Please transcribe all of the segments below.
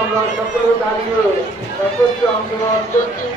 আমরা সকলে দাঁড়িয়ে একত্রে অংশগ্রহণ করছি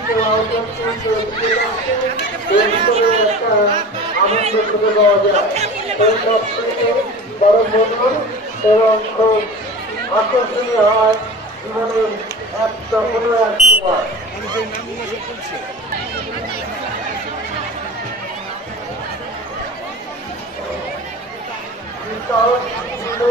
একটা আনন্দ খুঁজে পাওয়া যায় সেই সব থেকে বড় মধুর এবং খুব আকর্ষণীয় হয় জীবনের একটা কোনো এক সময়।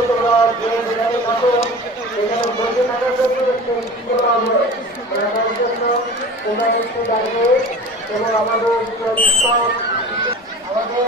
তোমরা যে যেখানে থাকো সেখানে বসে থাকার জন্য তোমরা একটু দাঁড়িয়ে এবং আমাদের আমাদের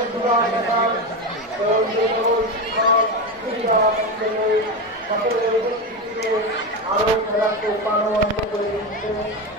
আরো খেলাকে প্রাণবন্ত করে দিচ্ছে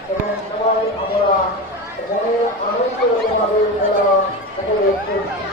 এবং সবাই আমরা মনে আনন্দভাবে খেলা উপভোগ করছি।